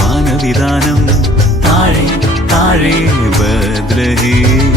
വാനവിധാനം താഴെ താഴെ ബദ്ലഹേം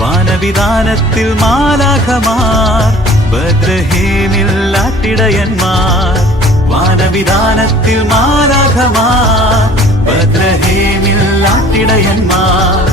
വാനവിധാനത്തിൽ മാലാഖമാർ ബദ്ലഹേമിൽ ആട്ടിടയന്മാർ വാനവിധാനത്തിൽ മാലാഖമാർ ബദ്ലഹേമിൽ ആട്ടിടയന്മാർ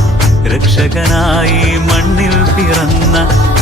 രക്ഷകനായി മണ്ണിൽ പിറന്ന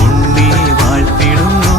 ഉണ്ണിയെ വാഴ്ത്തിടുന്നു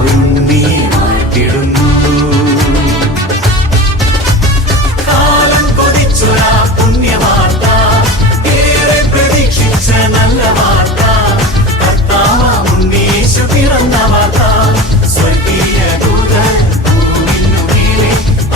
ഉണ്ണിയെ വാഴ്ത്തിടുന്നു കാലം കൊതിച്ചൊരാ പുണ്യവാർത്ത ഏറെ പ്രതീക്ഷിച്ച നല്ല വാർത്ത കർത്താവാം ഉണ്ണിയേശു പിറന്ന വാർത്ത സ്വർഗീയ ദൂതർ ഭൂമിനുമേലെ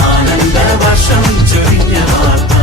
ആനന്ദവർഷം ചൊരിഞ്ഞ വാർത്ത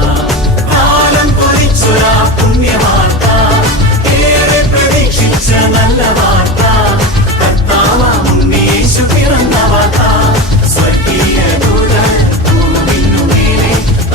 കാലം കൊതിച്ചൊരാ പുണ്യവാർത്ത ഏറെ പ്രതീക്ഷിച്ച നല്ല വാർത്ത കർത്താവാം ഉണ്ണിയേശു പിറന്ന വാർത്ത സ്വർഗീയ ദൂതർ ഭൂമിനുമേലെ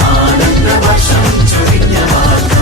ആനന്ദവർഷം ചൊരിഞ്ഞ വാർത്ത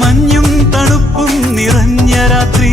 മഞ്ഞും തണുപ്പും നിറഞ്ഞ രാത്രി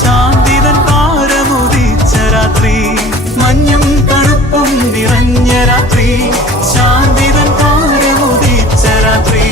ശാന്തിതൻ താരമുദിച്ച രാത്രി മഞ്ഞും തണുപ്പും നിറഞ്ഞ രാത്രി ശാന്തിതൻ താരമുദിച്ച രാത്രി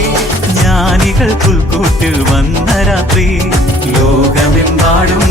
ജ്ഞാനികൾ പുൽക്കൂട്ടിൽ വന്ന രാത്രി ലോകമെമ്പാടും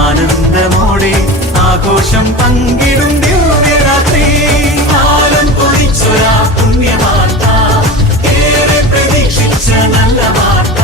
ആനന്ദമോടെ ആഘോഷം പങ്കിടും ദിവ്യരാത്രി കാലം കൊതിച്ചൊരാ പുണ്യവാർത്ത ഏറെ പ്രതീക്ഷിച്ച നല്ല വാർത്ത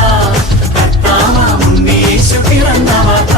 കർത്താവാം ഉണ്ണിയേശു പിറന്ന വാർത്ത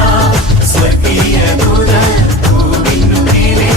സ്വർഗീയ ദൂതർ ഭൂമിനുമേലെ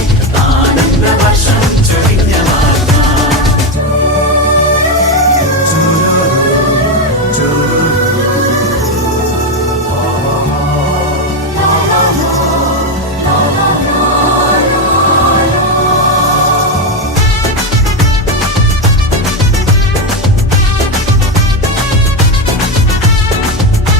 ആനന്ദവർഷം ചൊരിഞ്ഞ വാർത്ത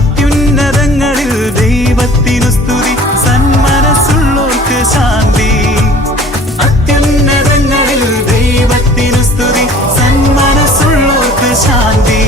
അത്യുന്നതങ്ങളിൽ ദൈവത്തിനു സ്തുതി സന്മനസ്സുള്ളോർക്ക് ശാന്തി അത്യുന്നതങ്ങളിൽ ദൈവത്തിനു സ്തുതി സന്മനസ്സുള്ളോർക്ക് ശാന്തി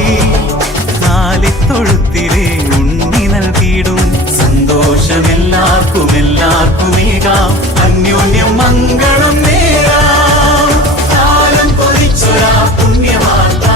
കാലിത്തൊഴുത്തിലെ ഉണ്ണി നൽകിയിടും സന്തോഷമെല്ലാർക്കുമേകാം അന്യോന്യം മംഗളം നേരാം കാലം കൊതിച്ചൊരാ പുണ്യവാർത്ത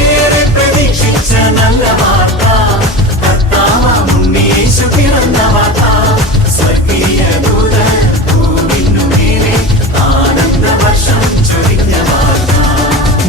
ഏറെ പ്രതീക്ഷിച്ച നല്ല വാർത്ത കർത്താവാം ഉണ്ണിയേശു പിറന്ന വാർത്ത സ്വർഗീയ ദൂതർ ഭൂമിനുമേലെ ആനന്ദവർഷം ചൊരിഞ്ഞ വാർത്ത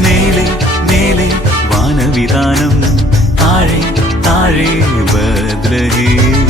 മേലെ മേലെ വാനവിധാനം താഴെ താഴെ ബദ്ലഹേം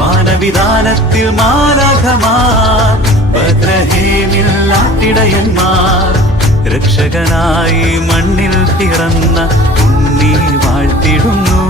വാനവിധാനത്തിൽ മാലാഖമാർ ബദ്ലഹേമിൽ ആട്ടിടയന്മാർ രക്ഷകനായി മണ്ണിൽ പിറന്ന ഉണ്ണിയെ വാഴ്ത്തിടുന്നു